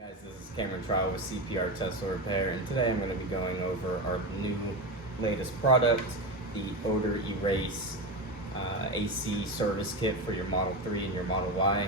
Guys, this is Cameron Trial with CPR Tesla Repair, and today I'm going to be going over our new latest product, the OdorErase AC service kit for your Model 3 and your Model Y.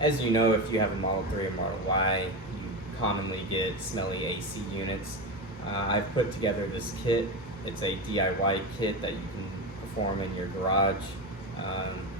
As you know, if you have a Model 3 or Model Y, you commonly get smelly AC units. I've put together this kit. It's a DIY kit that you can perform in your garage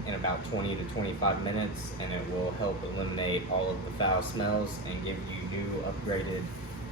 in about 20 to 25 minutes, and it will help eliminate all of the foul smells and give you new upgraded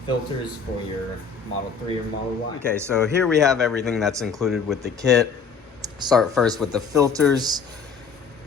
filters for your Model 3 or Model Y. Okay, so here we have everything that's included with the kit. Start first with the filters.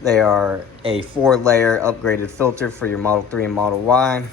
They are a 4-layer upgraded filter for your Model 3 and Model Y.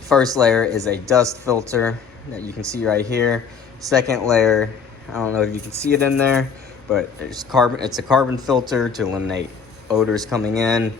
First layer is a dust filter that you can see right here. Second layer, I don't know if you can see it in there, but it's a carbon filter to eliminate odors coming in.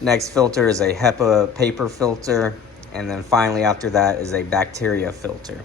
Next filter is a HEPA paper filter, and then finally after that is a bacteria filter.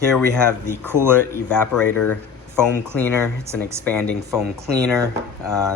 Here we have the Coolant Evaporator foam cleaner. It's an expanding foam cleaner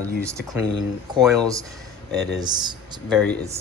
used to clean coils. It's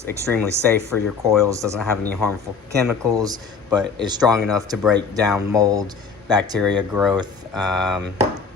extremely safe for your coils, doesn't have any harmful chemicals, but is strong enough to break down mold, bacteria growth,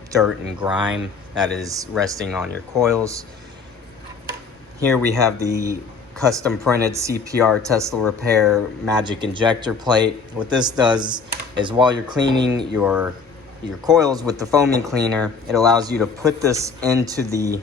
dirt and grime that is resting on your coils. Here we have the custom printed CPR Tesla Repair Magic Injector Plate. What this does is while you're cleaning your coils with the foaming cleaner, it allows you to put this into the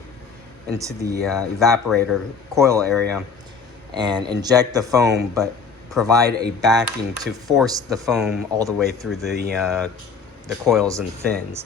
evaporator coil area and inject the foam, but provide a backing to force the foam all the way through the coils and fins.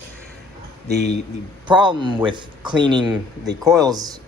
The problem with cleaning the coils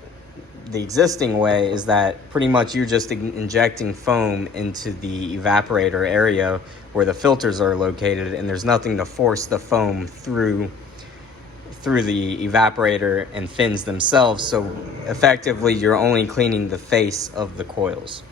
the existing way is that pretty much you're just injecting foam into the evaporator area where the filters are located, and there's nothing to force the foam through the evaporator and fins themselves, so effectively you're only cleaning the face of the coils.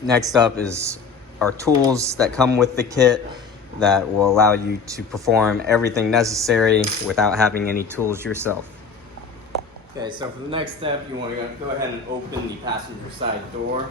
Next up is our tools that come with the kit that will allow you to perform everything necessary without having any tools yourself. Okay, so for the next step, you want to go ahead and open the passenger side door.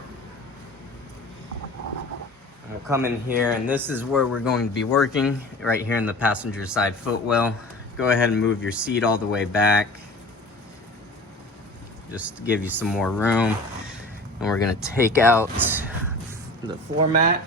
We'll come in here, and this is where we're going to be working, right here in the passenger side footwell. Go ahead and move your seat all the way back, just to give you some more room. And we're going to take out the floor mat.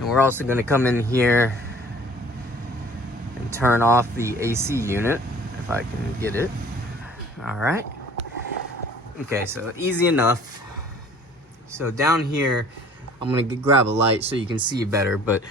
And we're also going to come in here and turn off the AC unit, if I can get it. All right. Okay, so easy enough. So down here, I'm going to grab a light so you can see better, but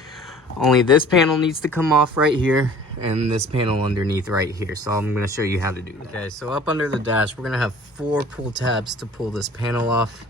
only this panel needs to come off right here and this panel underneath right here. So I'm going to show you how to do that. Okay, so up under the dash, we're going to have 4 pull tabs to pull this panel off.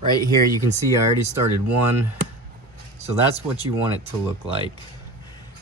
Right here, you can see I already started one. So that's what you want it to look like.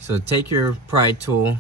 So take your pry tool,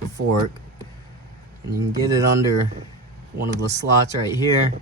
the fork, and you can get it under one of the slots right here,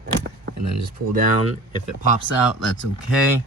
and then just pull down. If it pops out, that's okay.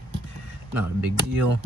Not a big deal.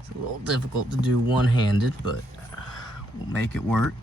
It's a little difficult to do one-handed, but we'll make it work.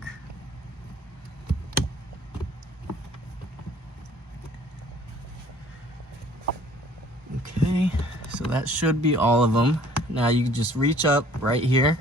Okay, so that should be all of them. Now you can just reach up right here.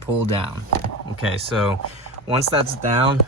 Pull down. Okay, so once that's down,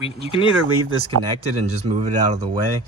you can either leave this connected and just move it out of the way,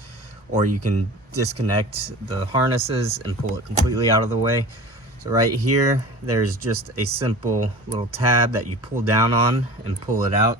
or you can disconnect the harnesses and pull it completely out of the way. So right here, there's just a simple little tab that you pull down on and pull it out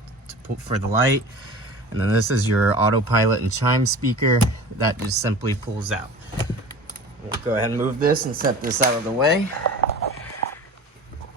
for the light. And then this is your autopilot and chime speaker that just simply pulls out. We'll go ahead and move this and set this out of the way.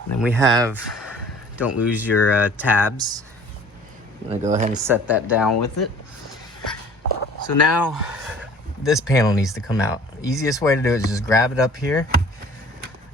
And then we have, don't lose your tabs. I'm gonna go ahead and set that down with it. So now this panel needs to come out. Easiest way to do it is just grab it up here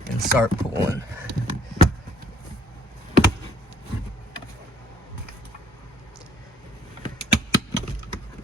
and start pulling.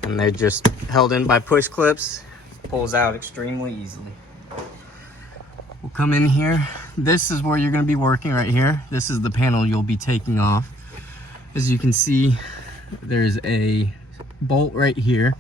And they're just held in by push clips. Pulls out extremely easily. We'll come in here. This is where you're going to be working right here. This is the panel you'll be taking off. As you can see, there's a bolt right here.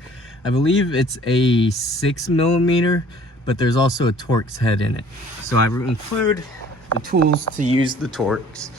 I believe it's a 6mm, but there's also a Torx head in it. So I include the tools to use the Torx.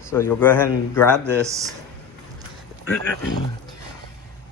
So you'll go ahead and grab this,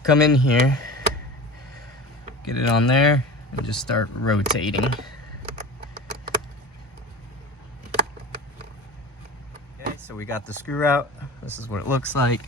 come in here, get it on there, and just start rotating. Okay, so we got the screw out. This is what it looks like.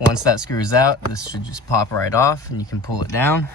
Once that screws out, this should just pop right off and you can pull it down.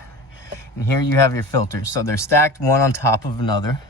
And here you have your filters. So they're stacked one on top of another.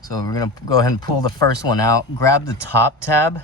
So we're gonna go ahead and pull the first one out, grab the top tab,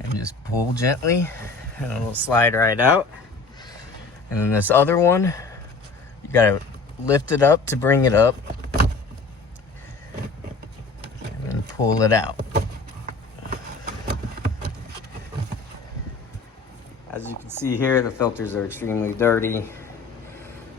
and just pull gently, and it'll slide right out. And then this other one, you gotta lift it up to bring it up, and then pull it out. As you can see here, the filters are extremely dirty.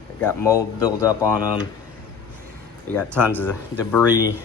They've got mold built up on them. You got tons of debris.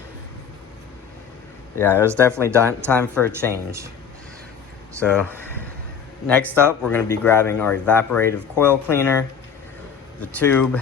Yeah, it was definitely time for a change. So next up, we're gonna be grabbing our evaporative coil cleaner, the tube,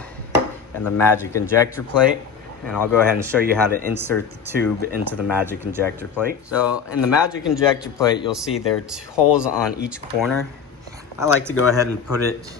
and the magic injector plate. And I'll go ahead and show you how to insert the tube into the magic injector plate. So in the magic injector plate, you'll see there are holes on each corner. I like to go ahead and put it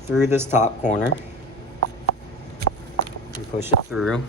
through this top corner and push it through.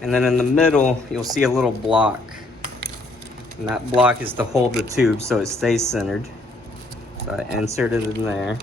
And then in the middle, you'll see a little block. And that block is to hold the tube so it stays centered. So I insert it in there.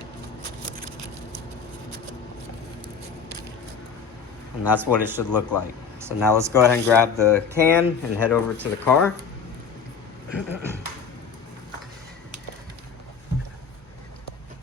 And that's what it should look like. So now let's go ahead and grab the can and head over to the car.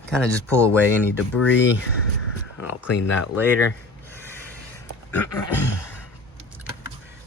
Kind of just pull away any debris. I'll clean that later.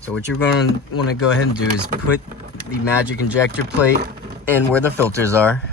So what you're going to want to go ahead and do is put the magic injector plate in where the filters are.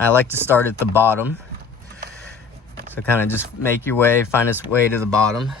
I like to start at the bottom. So kind of just make your way, find its way to the bottom,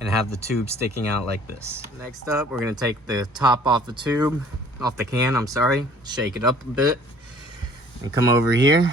and have the tube sticking out like this. Next up, we're going to take the top off the tube, off the can, I'm sorry, shake it up a bit, and come over here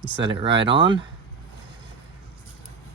and set it right on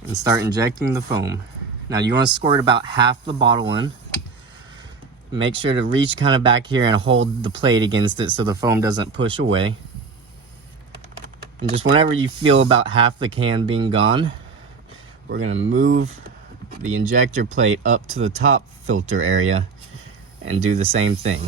and start injecting the foam. Now you want to squirt about half the bottle in. Make sure to reach kind of back here and hold the plate against it so the foam doesn't push away. And just whenever you feel about half the can being gone, we're going to move the injector plate up to the top filter area and do the same thing.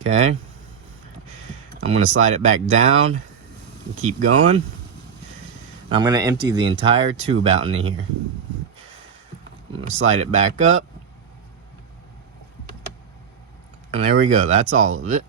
Okay, I'm gonna slide it back down and keep going. I'm gonna empty the entire tube out into here. I'm gonna slide it back up. And there we go, that's all of it.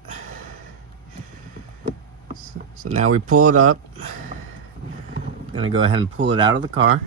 So now we pull it up. I'm gonna go ahead and pull it out of the car.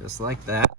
Just like that.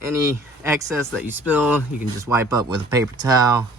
Any excess that you spill, you can just wipe up with a paper towel.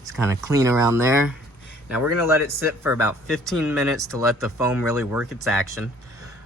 It's kind of clean around there. Now we're gonna let it sit for about 15 minutes to let the foam really work its action.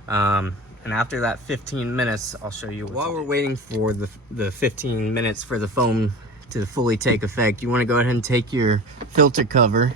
And after that 15 minutes, I'll show you. While we're waiting for the 15 minutes for the foam to fully take effect, you wanna go ahead and take your filter cover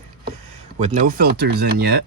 with no filters in yet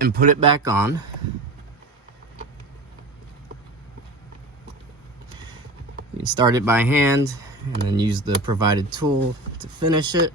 and put it back on. You can start it by hand and then use the provided tool to finish it.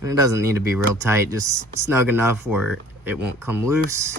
And it doesn't need to be real tight, just snug enough where it won't come loose.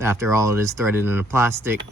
After all, it is threaded in a plastic.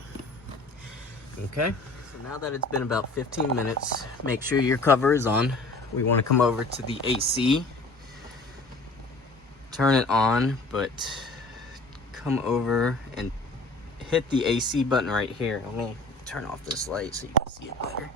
Okay, so now that it's been about 15 minutes, make sure your cover is on. We want to come over to the AC, turn it on, but come over and hit the AC button right here. Let me turn off this light so you can see it better.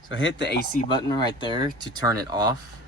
So hit the AC button right there to turn it off.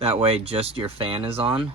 That way just your fan is on.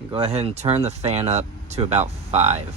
And go ahead and turn the fan up to about 5. And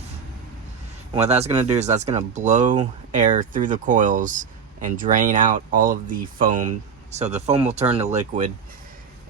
what that's gonna do is that's gonna blow air through the coils and drain out all of the foam. So the foam will turn to liquid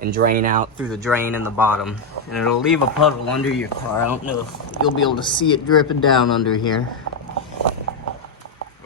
and drain out through the drain in the bottom. And it'll leave a puddle under your car. I don't know if you'll be able to see it dripping down under here.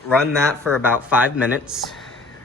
Run that for about 5 minutes.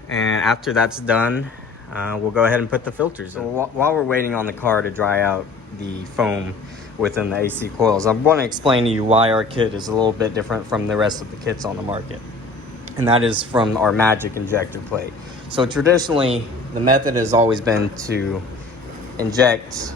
And after that's done, we'll go ahead and put the filters in. So while we're waiting on the car to dry out the foam within the AC coils, I want to explain to you why our kit is a little bit different from the rest of the kits on the market. And that is from our magic injector plate. So traditionally, the method has always been to inject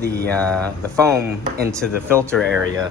the foam into the filter area.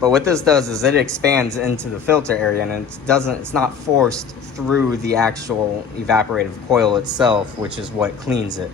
But what this does is it expands into the filter area, and it's not forced through the actual evaporative coil itself, which is what cleans it.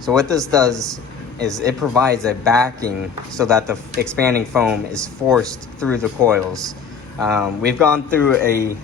So what this does is it provides a backing so that the expanding foam is forced through the coils. We've gone through a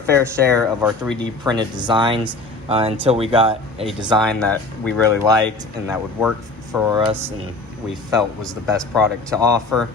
fair share of our 3D printed designs until we got a design that we really liked and that would work for us and we felt was the best product to offer.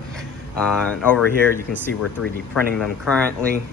And over here you can see we're 3D printing them currently.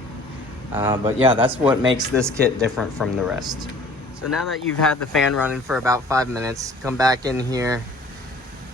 But yeah, that's what makes this kit different from the rest. So now that you've had the fan running for about 5 minutes, come back in here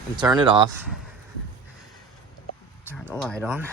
and turn it off. Turn the light on.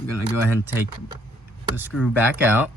I'm gonna go ahead and take the screw back out.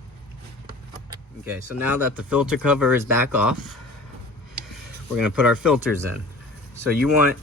Okay, so now that the filter cover is back off, we're gonna put our filters in. So you want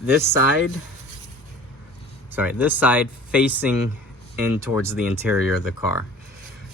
this side facing in towards the interior of the car.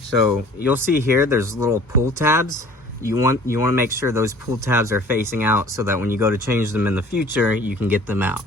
So you'll see here there's little pull tabs. You want to make sure those pull tabs are facing out so that when you go to change them in the future, you can get them out.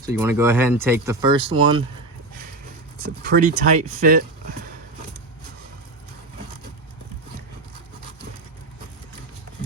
So you want to go ahead and take the first one. It's a pretty tight fit.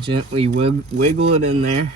Gently wiggle it in there.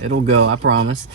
It'll go, I promise.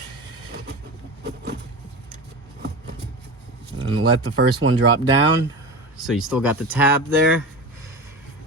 And let the first one drop down. So you still got the tab there.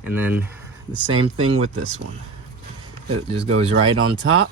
And then the same thing with this one. It just goes right on top.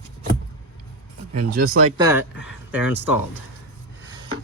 And just like that, they're installed.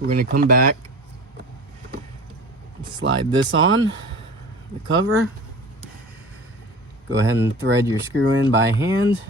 We're gonna come back, slide this on, the cover. Go ahead and thread your screw in by hand.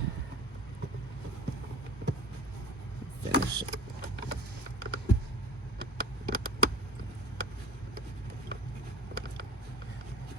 Finish it.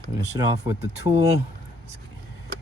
Finish it off with the tool.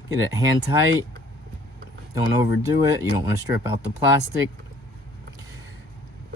Get it hand tight. Don't overdo it. You don't want to strip out the plastic.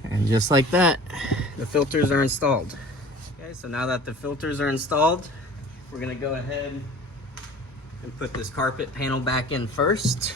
And just like that, the filters are installed. Okay, so now that the filters are installed, we're gonna go ahead and put this carpet panel back in first.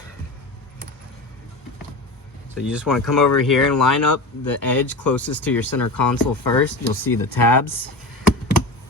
So you just want to come over here and line up the edge closest to your center console first. You'll see the tabs,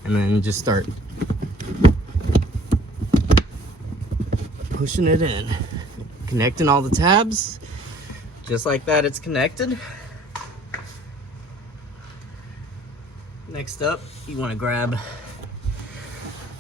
and then just start pushing it in, connecting all the tabs. Just like that, it's connected. Next up, you want to grab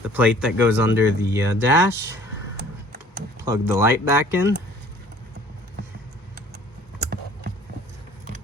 the plate that goes under the dash, plug the light back in,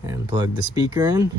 and plug the speaker in.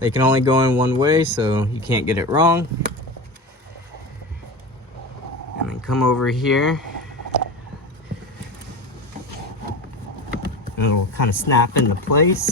They can only go in one way, so you can't get it wrong. And then come over here, and it'll kind of snap into place.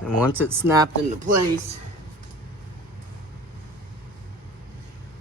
And once it's snapped into place,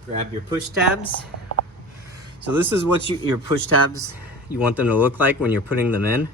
grab your push tabs. So this is what your push tabs, you want them to look like when you're putting them in.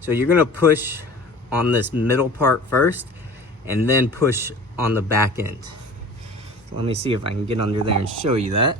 So you're gonna push on this middle part first and then push on the back end. So let me see if I can get under there and show you that.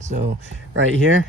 So right here,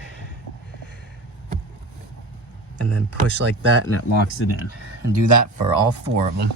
and then push like that and it locks it in. And do that for all 4 of them.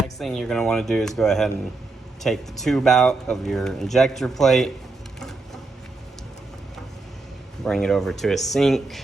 Next thing you're going to want to do is go ahead and take the tube out of your injector plate. Bring it over to a sink.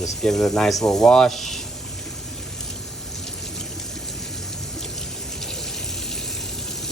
Just give it a nice little wash.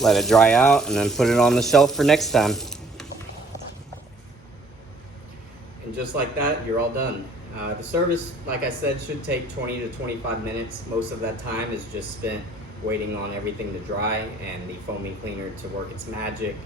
Let it dry out and then put it on the shelf for next time. And just like that, you're all done. The service, like I said, should take 20 to 25 minutes. Most of that time is just spent waiting on everything to dry and the foaming cleaner to work its magic.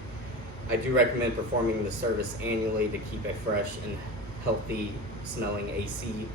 I do recommend performing the service annually to keep a fresh and healthy smelling AC.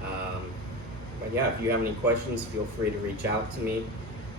But yeah, if you have any questions, feel free to reach out to me.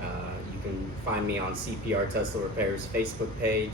You can find me on CPR Tesla Repair's Facebook page.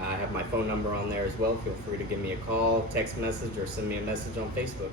I have my phone number on there as well. Feel free to give me a call, text message, or send me a message on Facebook.